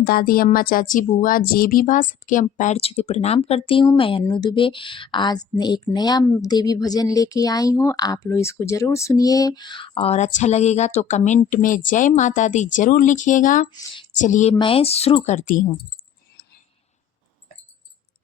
दादी, अम्मा, चाची, बुआ जे भी बा सबके हम पैर छू के प्रणाम करती हूँ। मैं अन्नू दुबे आज एक नया देवी भजन लेके आई हूँ। आप लोग इसको ज़रूर सुनिए और अच्छा लगेगा तो कमेंट में जय माता दी ज़रूर लिखिएगा। चलिए मैं शुरू करती हूँ।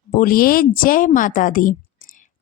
बोलिए जय माता दी।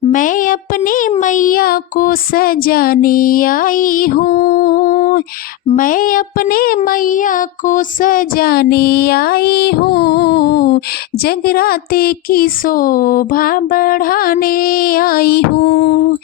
मैं अपनी मैया को सजाने आई हूँ, मैं अपने मैया को सजाने आई हूँ, जगराते की शोभा बढ़ाने आई हूँ,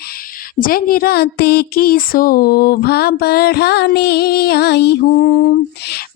जगराते की शोभा बढ़ाने आई हूँ।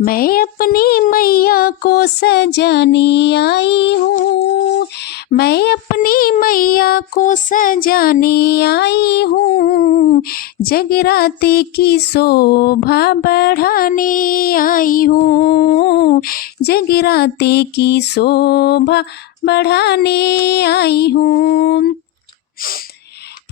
मैं अपनी मैया को सजाने आई हूँ, मैं अपनी मैया को सजाने आई हूँ, जगराते की शोभा बढ़ाने आई हूँ, जगराते की शोभा बढ़ाने आई हूँ।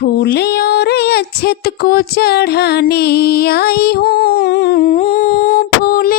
फूल और अक्षत को चढ़ाने आई हूँ, फूल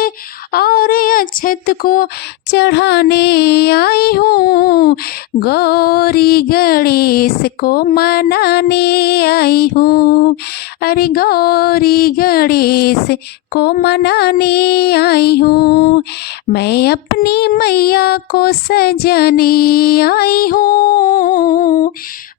और अक्षत को चढ़ाने आई हूँ, गौरी गणेश को मनाने आई हूँ, अरे गौरी गणेश को मनाने आई हूँ। मैं अपनी मैया को सजाने आई हूँ,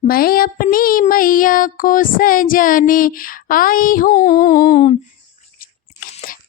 मैं अपनी मैया को सजाने आई हूँ,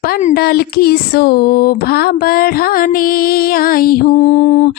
पंडाल की शोभा बढ़ाने आई हूँ,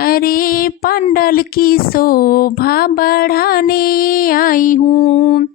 अरे पंडाल की शोभा बढ़ाने आई हूँ।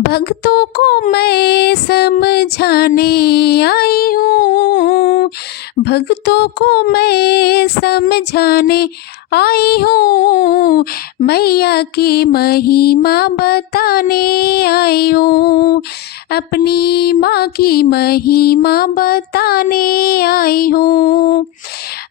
भक्तों को मैं समझाने आई हूँ, भक्तों को मैं समझाने आई हूँ, मैया की महिमा बताने आई हूँ, अपनी माँ की महिमा बताने आई हूँ,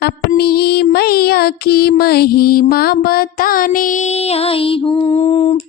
अपनी मैया की महिमा बताने आई हूँ।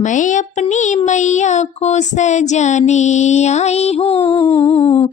मैं अपनी मैया को सजाने आई हूँ,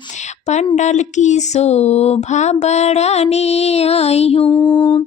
पंडाल की शोभा बढ़ाने आई हूँ,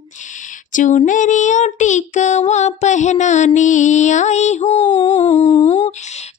चुनरी और टिकवा पहनाने आई हूँ,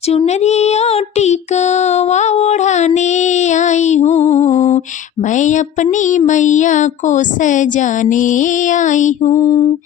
चुनरी और टिकवा ओढ़ाने आई हूँ, मैं अपनी मैया को सजाने आई हूँ,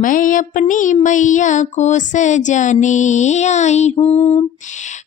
मैं अपनी मैया को सजाने आई हूँ।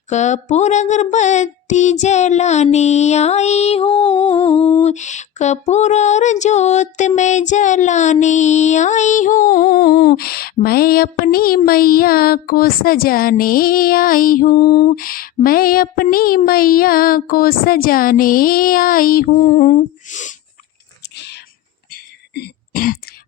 कपूर अगरबत्ती जलाने आई हूँ, कपूर और जोत में जलाने आई हूँ, मैं अपनी मैया को सजाने आई हूँ, मैं अपनी मैया को सजाने आई हूँ।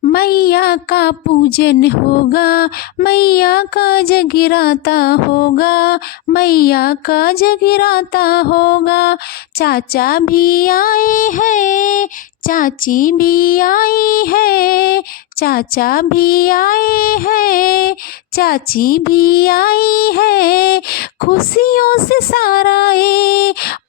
मैया का पूजन होगा, मैया का जगराता होगा, मैया का जगराता होगा, चाचा भी आए हैं, चाची भी आई है, चाचा भी आए हैं, चाची भी आई है, खुशियों से सारा ये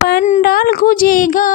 पंडाल गुजेगा,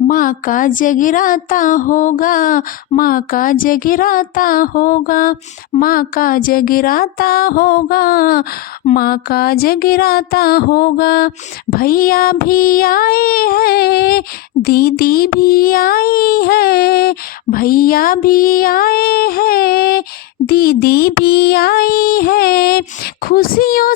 माँ का जगराता होगा, माँ का जगराता होगा, माँ का जगराता होगा, माँ का जगराता होगा। भैया भी आए हैं, दीदी भी आई है, भैया भी आए हैं, दीदी भी आई है, खुशियों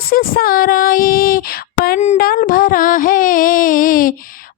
से सारा ये पंडाल भरा है,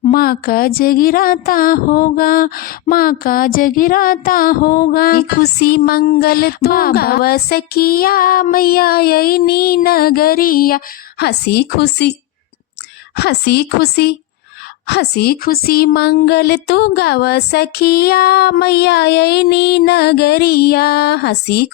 माँ का जगराता होगा, माँ का जगराता होगा। खुशी मंगल तो गाव सकिया, मैया यही नगरिया, हंसी खुशी हंसी खुशी हंसी खुशी मंगल तू गाव सखिया, मैया यही नगरिया, हंसी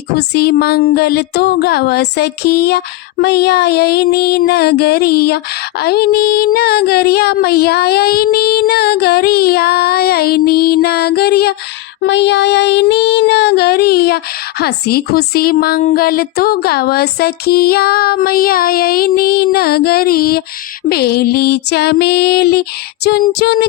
खुशी मंगल तू गाव सखिया, मैया यही नगरिया, ऐनी नगरिया, मैया यही नगरिया, यही नगरिया, मैया यही नगरिया, हंसी खुशी मंगल तो गाव सखिया मैया अइनी नगरिया। बेली चमेली चुन चुन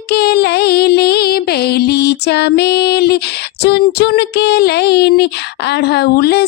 के लैली, बेली चमेली चुन चुन के लैनी। अढ़उल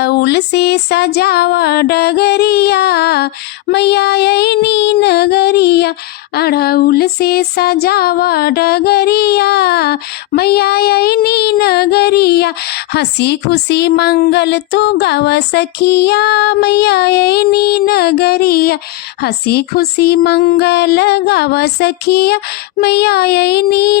से सजावा डगरिया मैया अइनी नगरिया। अढ़उल से सजावा डगरिया मैया अइनी नगरिया। हंसी खुशी मंगल तो गाव सखिया मैया अइनी नगरिया। हंसी खुशी मंगल गाव सखिया मैया अइनी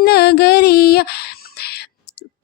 नगरिया।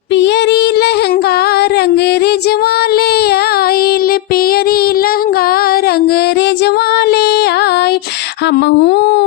पियरी लहंगा रंग रेजवाले आइल, पियरी लहंगा रंग रेजवाले आइल। हमहू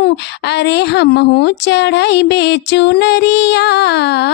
चढ़ाइबे चुनरिया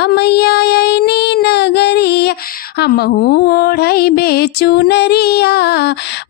मैया अइनी नगरिया। हमहू ओढ़ाइबे चुनरिया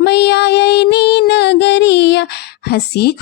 मैया अइनी नगरिया। हंसी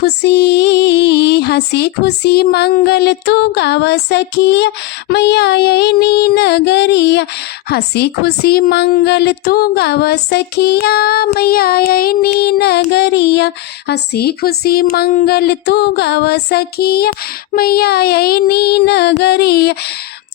खुशी मंगल तू गाव सखिया मैया अइनी नगरिया। हंसी खुशी मंगल तू गाव सखिया मैया अइनी नगरिया। हंसी खुशी मंगल तू गाव सखिया मैया अइनी नगरिया।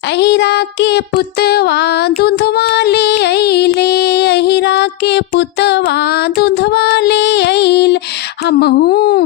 अहिरा के पुतवा दूधवा ले अइले, अहिरा के पुतवा दूधवा ले अइले। हमहू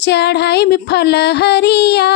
चढ़ाइब फलहरिया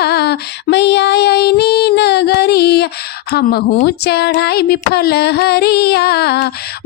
मैया अइनी नगरिया। हमहू चढ़ाइब फलहरिया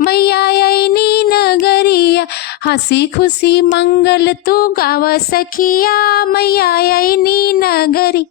मैया अइनी नगरिया। हंसी खुशी मंगल तू गाव सखिया मैया अइनी नगरी।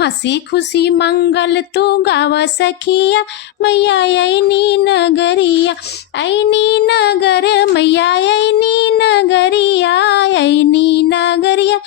हंसी खुशी मंगल तू गाव सखिया मैया अइनी नगरिया। अइनी नगर मैया अइनी नगरिया, अइनी नगरिया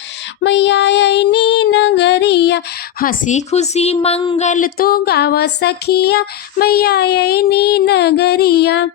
मैया अइनी नगरिया। हंसी खुशी मंगल तू गाव सखिया मैया अइनी नगरिया।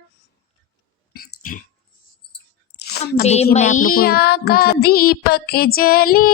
अम्बे मैया का दीपक जले,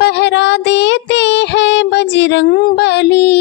पहरा देते हैं बजरंगबली।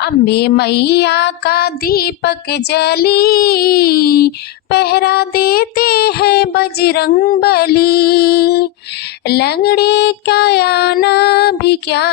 अम्बे मैया का दीपक जली, पहरा देते हैं बजरंगबली। लंगड़े का आना भी क्या,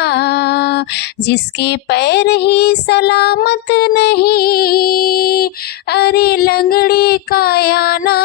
जिसके पैर ही सलामत नहीं। अरे लंगड़े का आना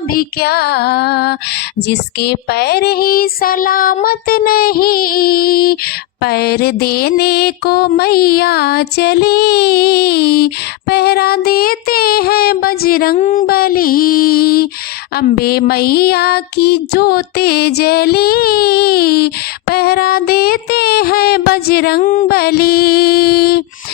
भी क्या, जिसके पैर ही सलामत नहीं। पैर देने को मैया चली, पहरा देते हैं बजरंगबली। अम्बे मैया की जोते जली, पहरा देते हैं बजरंगबली।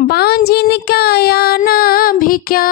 बांझिन का आना भी क्या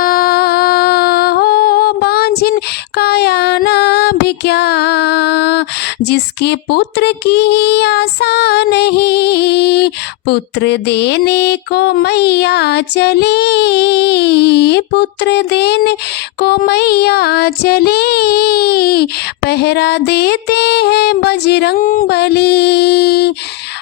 हो, बांझिन का आना भी क्या, जिसके पुत्र की आशा नहीं। पुत्र देने को मैया चली, पुत्र देने को मैया चली, पहरा देते हैं बजरंगबली।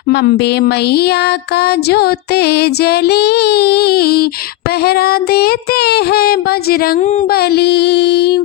अम्बे मैया का जोते जली, पहरा देते हैं बजरंगबली।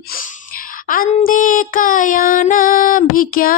अंधे का आना भी क्या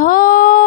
हो,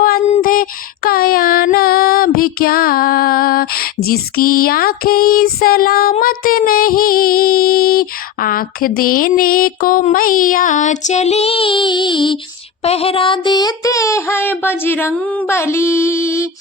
अंधे का आना भी क्या, जिसकी आँखें सलामत नहीं। आँख देने को मैया चली, पहरा देते हैं बजरंगबली।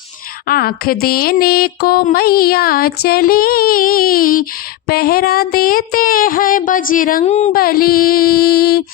आँख देने को मैया चली, पहरा देते हैं बजरंगबली।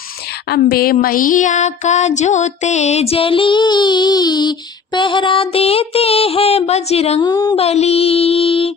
अम्बे मैया का जोते जली, पहरा देते हैं बजरंगबली।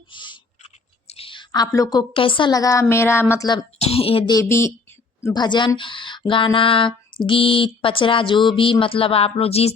आप लोग को कैसा लगा मेरा मतलब ये देवी भजन गाना गीत पचरा जो भी मतलब आप लोग जिस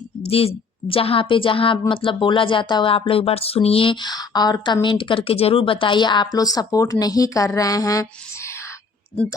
जहाँ पे जहाँ मतलब बोला जाता है आप लोग एक बार सुनिए और कमेंट करके ज़रूर बताइए। आप लोग सपोर्ट नहीं कर रहे हैं,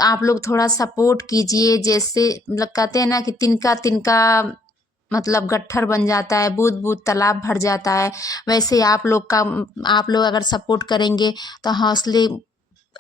आप लोग थोड़ा सपोर्ट कीजिए। जैसे मतलब कहते हैं ना कि तिनका तिनका मतलब गट्ठर बन जाता है, बूंद बूंद तालाब भर जाता है। वैसे आप लोग अगर सपोर्ट करेंगे तो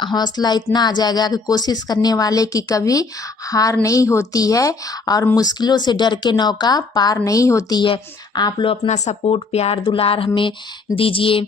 हौसला इतना आ जाएगा कि कोशिश करने वाले की कभी हार नहीं होती है और मुश्किलों से डर के नौका पार नहीं होती है। आप लोग अपना सपोर्ट प्यार दुलार हमें दीजिए।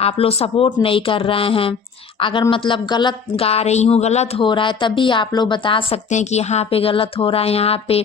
आप लोग सपोर्ट नहीं कर रहे हैं। अगर मतलब गलत गा रही हूँ, गलत हो रहा है, तभी आप लोग बता सकते हैं कि यहाँ पे गलत हो रहा है, यहाँ पे,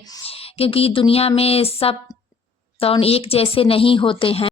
क्योंकि दुनिया में सब तो एक जैसे नहीं होते हैं।